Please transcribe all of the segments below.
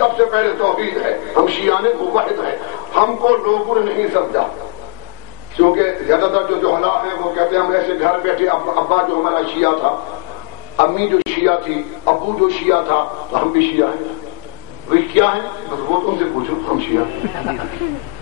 سب سے پہلے توحید ہے. ہم شیعہ نے موحد ہیں. ہم کو لوگوں نے نہیں سمجھا، کیونکہ زیادہ تر جو حالات ہیں وہ کہتے ہیں ہم ایسے گھر بیٹھے. ابا جو ہمارا شیعہ تھا، امی جو شیعہ تھی، ابو جو شیعہ تھا، تو ہم بھی شیعہ ہیں. بھائی کیا ہے؟ بس وہ تم سے پوچھو. ہم شیعہ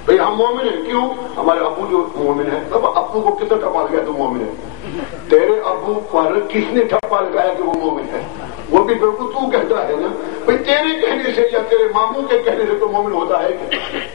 بھائی ہم مومن ہیں. کیوں؟ ہمارے ابو جو مومن ہے. اب ابو کو کتنا ٹپا لگایا تو مومن ہے؟ تیرے ابو پر کس نے ٹپا لگایا کہ وہ مومن ہے؟ وہ بھی بالکل تو کہتا ہے نا. بھائی تیرے کہنے سے یا تیرے ماموں کے کہنے سے تو مومن ہوتا ہے کہ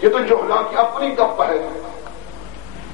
یہ تو جوہلا کی اپنی گپ ہے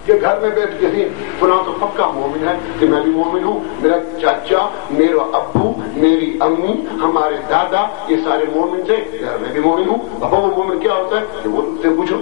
کہ گھر میں بیٹھ کے فلاں تو پکا مومن ہے کہ میں بھی مومن ہوں، میرا چاچا، میرا ابو، میری امی، ہمارے دادا یہ سارے مومن تھے، میں بھی مومن ہوں. ابا وہ مومن کیا ہوتا ہے کہ وہ سے پوچھو.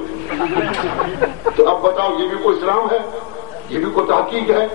تو اب بتاؤ یہ بھی کوئی اسلام ہے؟ یہ بھی کوئی تحقیق ہے؟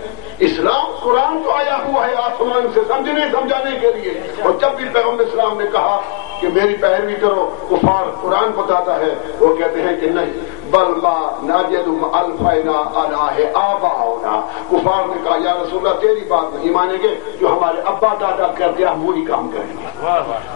اسلام قرآن تو آیا ہوا ہے آسمان سے سمجھنے سمجھانے کے لیے. اور جب بھی پیغمبر اسلام نے کہا کہ میری پیروی کرو، کفار قرآن بتاتا ہے وہ کہتے ہیں کہ نہیں، بل ما نجد الفینا علیہ آباؤنا. کفار نے کہا یا رسول اللہ تیری بات نہیں مانیں گے، جو ہمارے ابا دادا کرتے ہم وہی کام کریں گے.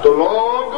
تو لوگ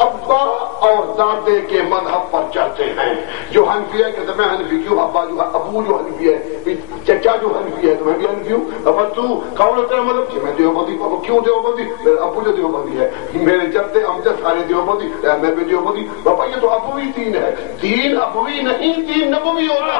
ابا اور دادے کے مذہب پر چلتے ہیں. جو حنفی ہے کہ میں حنفی کیوں؟ ابو جو حنفی ہے، چچا جو حنفی ہے تو میں بھی حنفی ہوں. اب تو کون تیرا مطلب کہ میں دیوبندی. کیوں دیوبندی؟ میرے ابو جو دیوبندی ہے، میرے جد امجد سارے دیوبندی، میں بھی دیوبندی. بابا یہ تو ابوی دین ہے. دین ابوی نہیں، دین نبوی ہوتا.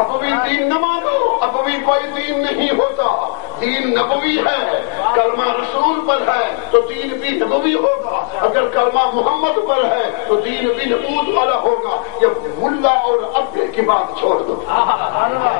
ابوی دین نہ مانو، ابوی کوئی دین نہیں ہوتا. دین نبوی ہے. کلمہ رسول پر ہے تو دین بھی نبوی ہوگا. اگر کلمہ محمد پر ہے تو دین بھی نبوت والا ہوگا. یہ ملا اور ابے کی بات چھوڑ دو.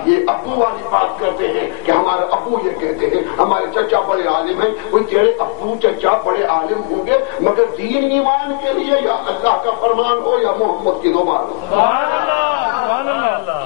یہ ابو والی بات کرتے ہیں کہ ہمارے ابو یہ کہتے ہیں ہمارے چچا بڑے عالم ہیں. وہ تیرے ابو چچا بڑے عالم ہوں گے مگر دین ایمان کے لیے یا اللہ کا فرمان ہو یا محمد کی زبان ہو.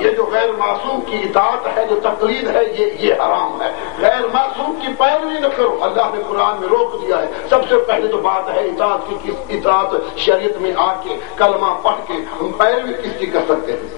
یہ جو غیر معصوم کی اطاعت ہے، جو تقلید ہے، یہ حرام ہے. غیر معصوم کی پیروی نہ کرو. اللہ نے قرآن میں روک دیا ہے. سب سے پہلے تو بات ہے اطاعت کی. کس اطاعت؟ شریعت میں آ کے کلمہ پڑھ کے ہم پیروی کس کی کر سکتے ہیں؟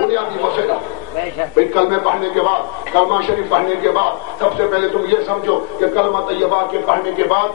بنیادی مسئلہ. بھائی کلمے پڑھنے کے بعد، کلمہ شریف پڑھنے کے بعد سب سے پہلے تم یہ سمجھو کہ کلمہ طیبہ کے پڑھنے کے بعد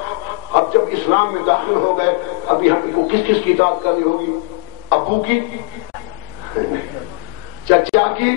اب جب اسلام میں داخل ہو گئے ابھی ہم کو کس کس کی اطاعت کرنی ہوگی؟ ابو کی، چچا کی،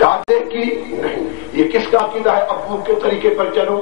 دادے کی نہیں. یہ کس کا عقیدہ ہے؟ ابو کے طریقے پر چلو،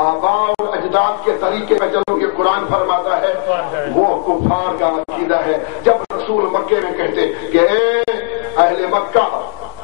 آبا اور اجداد کے طریقے پر چلو. یہ قرآن فرماتا ہے. وہ کفار کا عقیدہ ہے. جب رسول مکے میں کہتے کہ اے اہل مکہ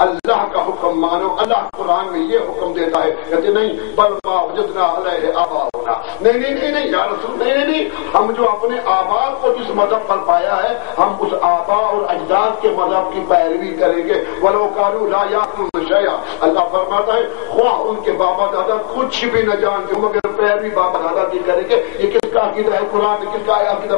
اللہ کا حکم مانو، اللہ قرآن میں یہ حکم دیتا ہے. کہتے نہیں، بل ما وجدنا علیہ آباؤنا. نہیں یا رسول، نہیں. ہم جو اپنے آبا کو جس مذہب پر پایا ہے ہم اس آبا اور اجداد کے مذہب کی پیروی کریں گے. ولو کانوا لا یعقلون شیئا. اللہ فرماتا ہے خواہ ان کے بابا دادا کچھ بھی نہ جانتے مگر پیروی بابا دادا کی کریں گے. یہ کس کا عقیدہ ہے؟ قرآن نے کس کا عقیدہ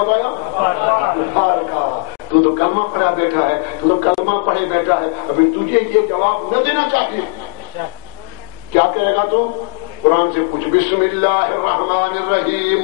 بتایا؟ کفار کا. تو کلمہ پڑھا بیٹھا ہے، تو کلمہ پڑھے بیٹھا ہے. ابھی تجھے یہ جواب نہ دینا چاہیے. کیا کہے گا تو؟ قرآن سے پوچھ. بسم اللہ الرحمن الرحیم.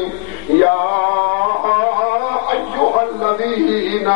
یا ایھا الذین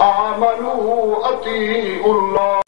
آمنوا اطیعوا اللہ.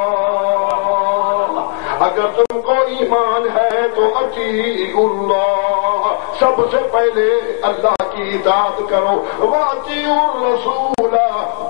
اگر تم کو ایمان ہے تو اطیعوا اللہ، سب سے پہلے اللہ کی اطاعت کرو. واطیعوا الرسول،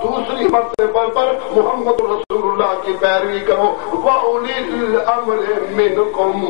دوسری مرتبہ پر محمد رسول اللہ کی پیروی کرو. واولی الامر منکم.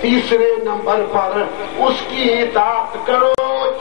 تیسرے نمبر پر اس کی اطاعت کرو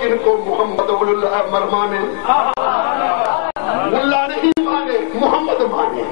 جن کو محمد اولی الامر مانے. ملا نہیں مانے، محمد مانے.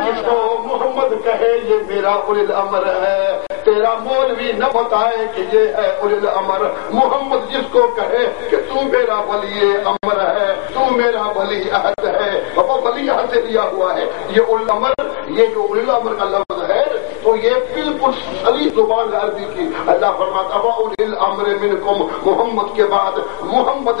جس کو محمد کہے یہ میرا اولی الامر ہے. تیرا مولوی نہ بتائے کہ یہ ہے اولی الامر. محمد جس کو کہے کہ تو میرا ولی امر ہے، تو میرا ولی عہد ہے. بابا ولی عہد سے لیا ہوا ہے یہ اولی الامر. یہ جو اولی الامر کا لفظ ہے تو یہ بالکل صحیح زبان عربی کی. اللہ فرماتا ہے اولی الامر منکم. محمد کے بعد محمد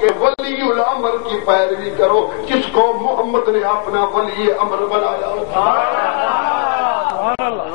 کے ولی الامر کی پیروی کرو جس کو محمد نے اپنا ولی امر بنایا.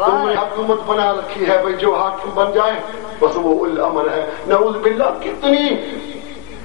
تم نے حکومت بنا رکھی ہے بھائی جو حاکم بن جائے بس وہ الامر ہے. نعوذ باللہ. کتنی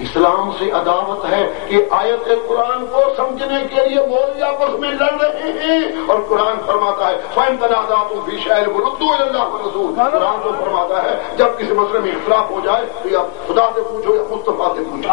اسلام سے عداوت ہے کہ آیت قرآن کو سمجھنے کے لیے مولوی آپس میں لڑ رہے ہیں، اور قرآن فرماتا ہے فَإِن تَنَازَعْتُمْ فِي شَيْءٍ فَرُدُّوهُ إِلَى اللَّهِ وَالرَّسُولِ۔ قرآن تو فرماتا ہے جب کسی مسئلے میں اختلاف ہو جائے تو یا خدا سے پوچھو یا مصطفیٰ سے پوچھو۔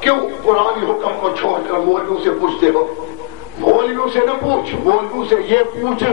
کیوں قرآنی حکم کو چھوڑ کر مولویوں سے پوچھتے ہو؟ مولویوں سے نہ پوچھ، مولویوں سے یہ پوچھ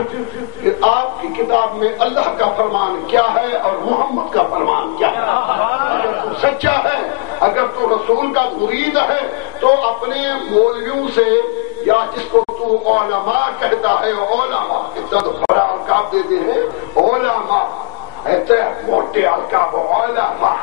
کہ آپ کی کتاب میں اللہ کا فرمان کیا ہے اور محمد کا فرمان کیا ہے۔ اگر تو سچا ہے، اگر تو رسول کا مرید ہے تو اپنے مولویوں سے، یا جس کو تو علماء کہتا ہے، علماء اتنا تو بڑا القاب دیتے ہیں، علماء ایسے موٹے القاب، علماء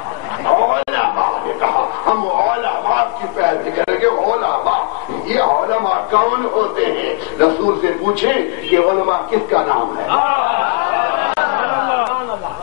نے کہا ہم علماء کی پیروی کریں گے۔ علماء، یہ علماء کون ہوتے ہیں؟ رسول سے پوچھیں کہ علماء کس کا نام ہے۔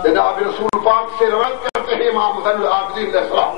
جناب رسول پاک سے روایت کرتے ہیں امام حسین العابدین علیہ السلام،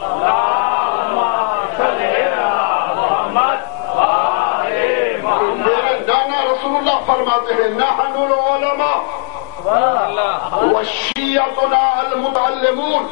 میرے نانا رسول اللہ فرماتے ہیں نحن العلماء وشیعتنا المتعلمون۔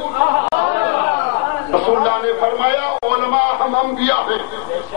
رسول اللہ نے فرمایا علماء ہم انبیاء ہیں،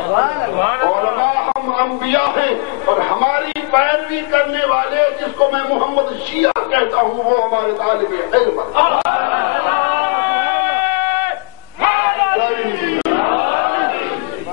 علماء ہم انبیاء ہیں، اور ہماری پیروی کرنے والے جس کو میں محمد شیعہ کہتا ہوں وہ ہمارے طالب علم ہیں۔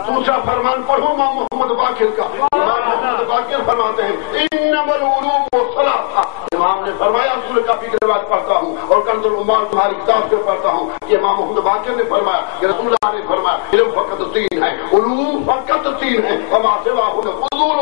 دوسرا فرمان پڑھو امام محمد باقر کا۔ امام محمد باقر فرماتے ہیں انما العلوم ثلاثہ۔ امام نے فرمایا رسول کافی کے روایت پڑھتا ہوں اور کنز العمال تمہاری کتاب سے پڑھتا ہوں کہ امام محمد باقر نے فرمایا کہ رسول اللہ نے فرمایا علم فقط تین ہے، علوم فقط تین ہے، وما سواہن فضول۔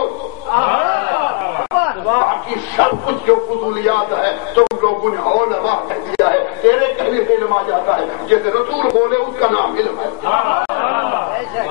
باقی سب کچھ جو فضولیات ہے تم لوگوں نے علماء کہہ دیا ہے، تیرے کہنے سے علم آ جاتا ہے، جیسے رسول بولے اس کا نام علم ہے۔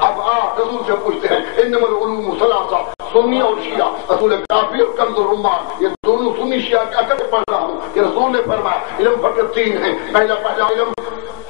اب رسول سے پوچھتے ہیں انما العلوم ثلاثہ، سنی اور شیعہ، رسول کافی اور کنز العمال، یہ دونوں سنی شیعہ کا کر پڑھ رہا ہوں کہ رسول نے فرمایا علم فقط تین ہے۔ پہلا علم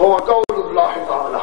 هو قول اللہ تعالی۔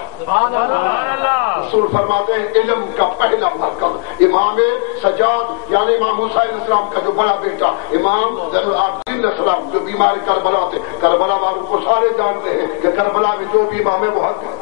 رسول فرماتے ہیں علم کا پہلا مرکز امام سجاد یعنی امام حسین علیہ السلام کا جو بڑا بیٹا امام زین العابدین علیہ السلام جو بیمار کربلا تھے، کربلا والوں کو سارے جانتے ہیں کہ کربلا میں جو بھی امام ہے وہ حق ہے۔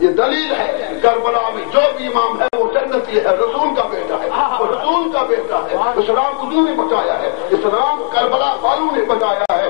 یہ دلیل ہے کربلا میں جو بھی امام ہے وہ جنتی ہے، رسول کا بیٹا ہے، وہ رسول کا بیٹا ہے۔ اسلام کو نے بچایا ہے، اسلام کربلا والوں نے بچایا ہے۔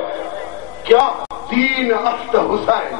کیا دین اخت حسین،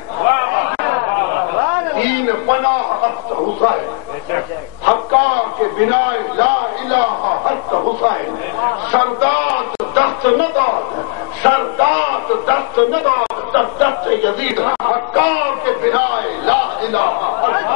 دین پناہ اخت حسین، حقار کے بنا لا الہ اخت حسین، سرداد دست نداد، سرداد دست نداد دست یزید، حقار کے بنا لا الہ اخت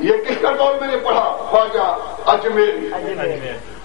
یہ کس کا قول میں نے پڑھا؟ خواجہ اجمیری۔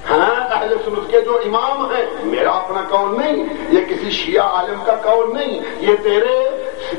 ہاں اہل سنت کے جو امام ہیں، میرا اپنا قول نہیں، یہ کسی شیعہ عالم کا قول نہیں، یہ تیرے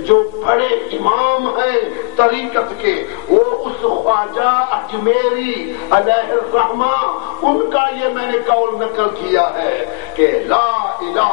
جو بڑے امام ہیں طریقت کے، وہ اس خواجہ اجمیری علیہ الرحمہ ان کا یہ میں نے قول نقل کیا ہے کہ لا الہ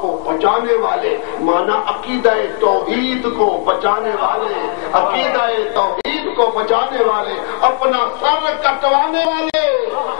کو بچانے والے مانا عقیدہ توحید کو بچانے والے، عقیدہ توحید کو بچانے والے، اپنا سر کٹوانے والے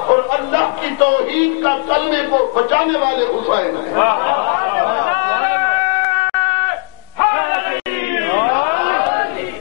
اور اللہ کی توحید کا کلمے کو بچانے والے حسین ہیں۔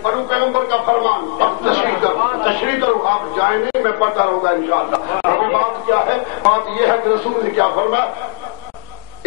بڑوں پیغمبر کا فرمان تشریح کروں، آپ جائیں نہیں، میں پڑھتا رہوں گا انشاءاللہ۔ ابھی بات کیا ہے؟ بات یہ ہے کہ رسول نے کیا فرمایا؟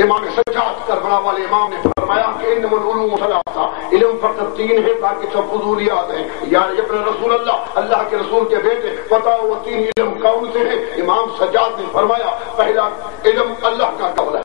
امام سجاد کربلا والے امام نے فرمایا کہ انما العلوم ثلاثہ، علم فقط تین ہے، باقی سب فضولیات ہیں۔ یعنی ابن رسول اللہ، اللہ کے رسول کے بیٹے، بتاؤ وہ تین علم کون سے ہیں؟ امام سجاد نے فرمایا پہلا علم اللہ کا قول ہے،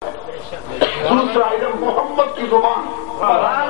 دوسرا علم محمد کی زبان،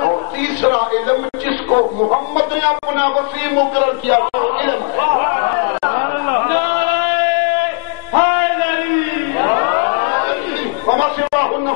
اور تیسرا علم جس کو محمد نے اپنا وسیع مقرر کیا وہ علم ہے۔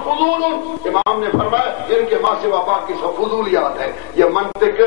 فضول. امام نے فرمایا ان کے ماں سوا باقی سب فضولیات ہے. یہ منطق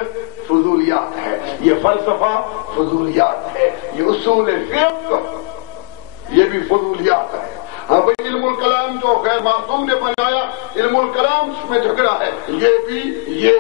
فضولیات ہے, یہ فلسفہ فضولیات ہے, یہ اصول فقہ یہ بھی فضولیات ہے. ہاں بھائی علم الکلام جو غیر معصوم نے بنایا, علم الکلام میں جھگڑا ہے, یہ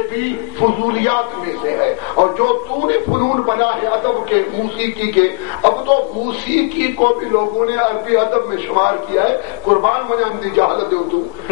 بھی فضولیات میں سے ہے. اور جو تو نے فنون بنا ہے ادب کے, موسیقی کے, اب تو موسیقی کو بھی لوگوں نے عربی ادب میں شمار کیا ہے. قربان مجھے اندھی جہالت دو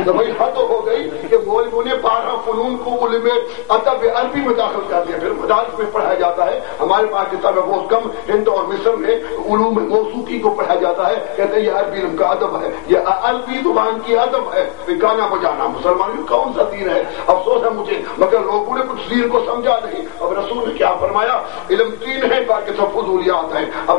تو بھائی حد ہو گئی کہ مولویوں نے 12 فنون کو علم ادب عربی میں داخل کر دیا, پھر مدارس میں پڑھایا جاتا ہے. ہمارے پاکستان میں بہت کم, ہند اور مصر میں علوم موسیقی کو پڑھایا جاتا ہے, کہتے ہیں یہ عربی علم کا ادب ہے, یہ عربی زبان کی ادب ہے. گانا بجانا مسلمانوں کون سا دین ہے؟ افسوس ہے مجھے, مگر لوگوں نے کچھ دین کو سمجھا نہیں. اب رسول نے کیا فرمایا, علم 3 ہے باقی سب فضولیات ہیں. اب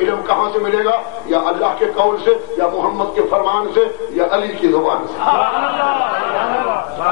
علم کہاں سے ملے گا؟ یا اللہ کے قول سے, یا محمد کے فرمان سے, یا علی کی زبان سے.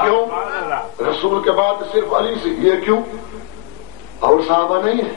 کیوں رسول کے بعد صرف علی سے؟ یہ کیوں؟ اور صحابہ نہیں ہے؟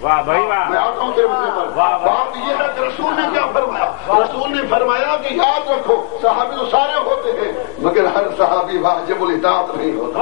واہ بھائی واہ. میں آتا ہوں تیرے مسئلے پر. بات یہ ہے کہ رسول نے کیا فرمایا؟ رسول نے فرمایا کہ یاد رکھو صحابی تو سارے ہوتے ہیں مگر ہر صحابی واجب الاطاعت نہیں ہوتا.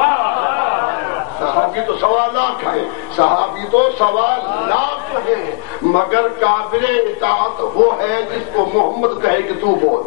صحابی تو 1.25 لاکھ ہیں, صحابی تو 1.25 لاکھ ہیں, مگر قابل اطاعت وہ ہے جس کو محمد کہے کہ تو بول,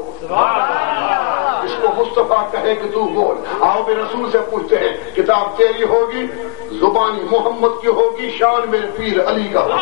جس کو مصطفیٰ کہے کہ تو بول. آؤ بھی رسول سے پوچھتے ہیں, کتاب تیری ہوگی, زبانی محمد کی ہوگی, شان میرے پیر علی کا ہوگا.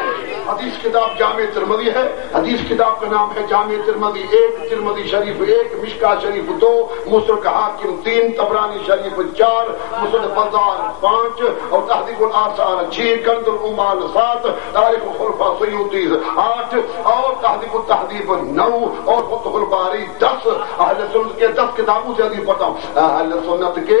حدیث کتاب جامع ترمذی ہے, حدیث کتاب کا نام ہے جامع ترمذی 1, ترمذی شریف 1, مشکات شریف 2, مسند حاکم 3, طبرانی شریف 4, مسند بزار 5, اور تہذیب الآثار 6, کنز العمال 7, تاریخ الخلفاء سیوطی 8, اور تہذیب التہذیب 9, اور فتح الباری 10. اہل سنت کے 10 کتابوں سے حدیث پڑھتا ہوں, اہل سنت کے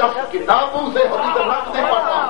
10 کتابوں سے حدیث نہیں پڑھتا ہوں.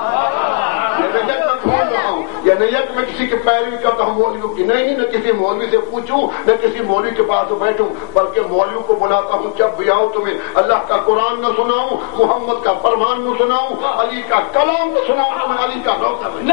یعنی یک میں کسی کی پیروی کرتا ہوں مولویوں کی نہیں, نہ کسی مولوی سے پوچھوں, نہ کسی مولوی کے پاس بیٹھوں, بلکہ مولویوں کو بلاتا ہوں جب بھی آؤ تمہیں اللہ کا قرآن نہ سناؤں, محمد کا فرمان نہ سناؤں, علی کا کلام نہ سناؤں, تمہیں علی کا نوکر نہیں.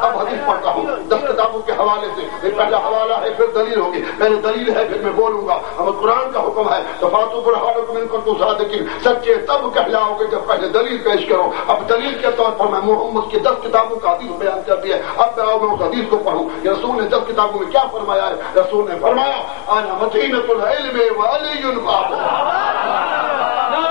اب حدیث پڑھتا ہوں 10 کتابوں کے حوالے سے. ایک پہلا حوالہ ہے, پھر دلیل ہوگی, پہلے دلیل ہے پھر میں بولوں گا. ہمیں قرآن کا حکم ہے تو فاتو برہانکم ان کنتم صادقین, سچے تب کہلاؤ گے جب پہلے دلیل پیش کرو. اب دلیل کے طور پر میں محمد کی 10 کتابوں کا حدیث بیان کر دیا. اب میں اس حدیث کو پڑھوں. رسول نے 10 کتابوں میں کیا فرمایا ہے؟ رسول نے فرمایا انا مدینۃ العلم وعلی بابها.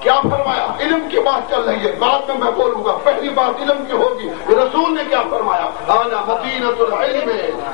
کیا فرمایا؟ علم کی بات چل رہی ہے, بعد میں بولوں گا, پہلی بات علم کی ہوگی. رسول نے کیا فرمایا؟ انا مدینۃ العلم,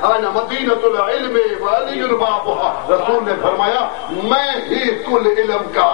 انا مدینۃ العلم وعلی بابها. رسول نے فرمایا میں ہی کل علم کا,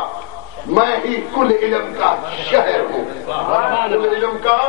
میں ہی کل علم کا شہر ہوں, کل علم کا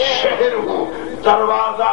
شہر ہوں. دروازہ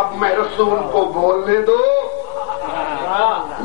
اب میں رسول کو بولنے دو.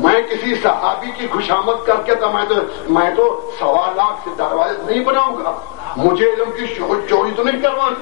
میں کسی صحابی کی خوشامد کر کے تو میں تو 1.25 لاکھ سے دروازے نہیں بناؤں گا. مجھے علم کی چوری تو نہیں کروانی.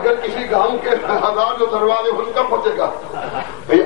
اگر کسی گاؤں کے 1000 جو دروازے ہو کب پہنچے گا؟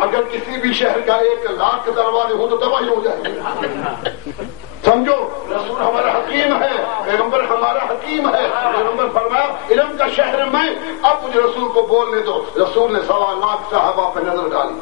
اگر کسی بھی شہر کا 1 لاکھ دروازے ہو تو تباہی ہو جائے گی. سمجھو رسول ہمارا حکیم ہے, پیغمبر ہمارا حکیم ہے. پیغمبر فرمایا علم کا شہر میں, اب مجھے رسول کو بولنے دو. رسول نے 1.25 لاکھ صحابہ پہ نظر ڈالی.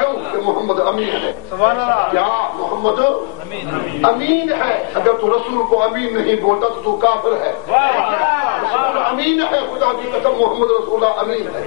کیوں کہ محمد امین ہے. کیا محمد امین ہے؟ اگر تو رسول کو امین نہیں بولتا تو کافر ہے. رسول امین ہے, خدا کی قسم محمد رسول امین ہے.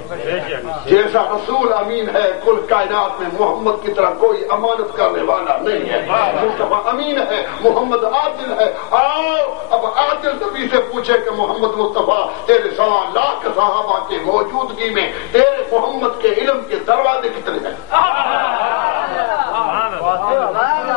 جیسا رسول امین ہے کل کائنات میں محمد کی طرح کوئی امانت کرنے والا نہیں ہے. مصطفیٰ امین ہے, محمد عادل ہے. آؤ اب عادل نبی سے پوچھے کہ محمد مصطفیٰ تیرے 1.25 لاکھ صحابہ کی موجودگی میں تیرے محمد کے علم کے دروازے کتنے ہیں؟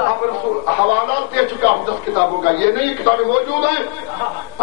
اب رسول حوالات دے چکا ہوں 10 کتابوں کا, یہ نہیں کتابیں موجود ہیں.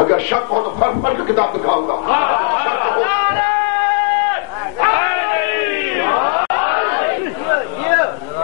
اگر شک ہو تو فرق کتاب دکھاؤں گا.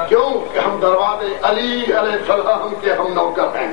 کیوں کہ ہم دروازے علی علیہ السلام کے ہم نوکر ہیں.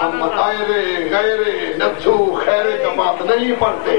ہم غیرے نجو خیر غیر کا بات نہیں پڑھتے،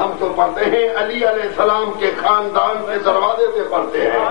ہم تو پڑھتے ہیں علی علیہ السلام کے خاندان کے دروازے سے پڑھتے ہیں،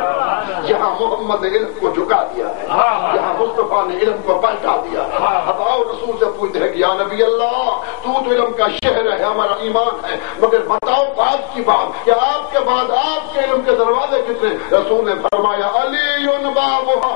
جہاں محمد نے علم کو جھکا دیا ہے، جہاں مصطفیٰ نے علم کو پلٹا دیا ہے۔ اب آؤ رسول سے پوچھتے ہیں کہ یا نبی اللہ، تو علم کا شہر ہے، ہمارا ایمان ہے، مگر بتاؤ بات کی بات کہ آپ کے بعد آپ کے علم کے دروازے کتنے؟ رسول نے فرمایا علی بابها،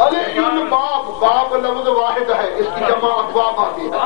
علی باب، باب لفظ واحد ہے، اس کی جمع ابواب آتی ہے،